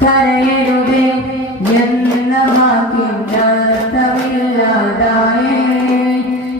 കരയരുതേ എന്ന വാക്കിനർത്ഥമില്ലാതായേ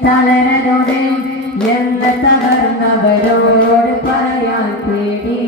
തളരരുതേ എന്ന തകർന്നവരോട് പറയാൻ പേടി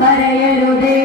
കരയരുതേ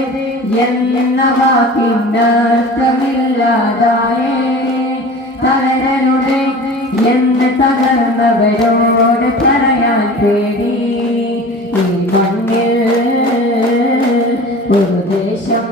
എന്ന വാക്കിനർത്ഥമില്ലാതായേ തളരരുതേ എന്ന് തകർന്നവരോട് പറയാൻ പേടി ഈ മണ്ണിൽ ഒരു ദേശം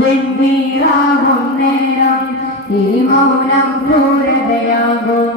വെൺവീറാകും നേരം ഈ മൗനം ക്രൂരതയാകും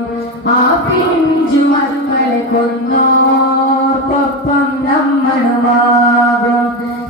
ആ പിഞ്ചു മക്കളെ കൊന്നോർക്കൊപ്പം നമ്മളുമാകും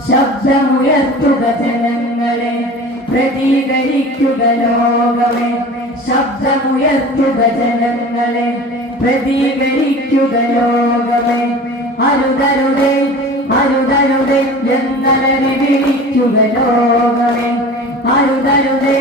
ശബ്ദമുയർത്തുക ജനങ്ങളെ പ്രതീകരിക്കുക ലോകമേ ശബ്ദമുയർത്തുക ജനങ്ങളെ പ്രതീകരിക്കുക ലോകമേ അരുതരുതേ അരുതരുതേ എന്നലറി വിളിക്കുക ലോകമേ അരുതരുതേ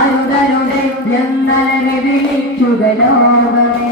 അരുതരുതേ എന്നലറി വിളിക്കുക ലോകമേ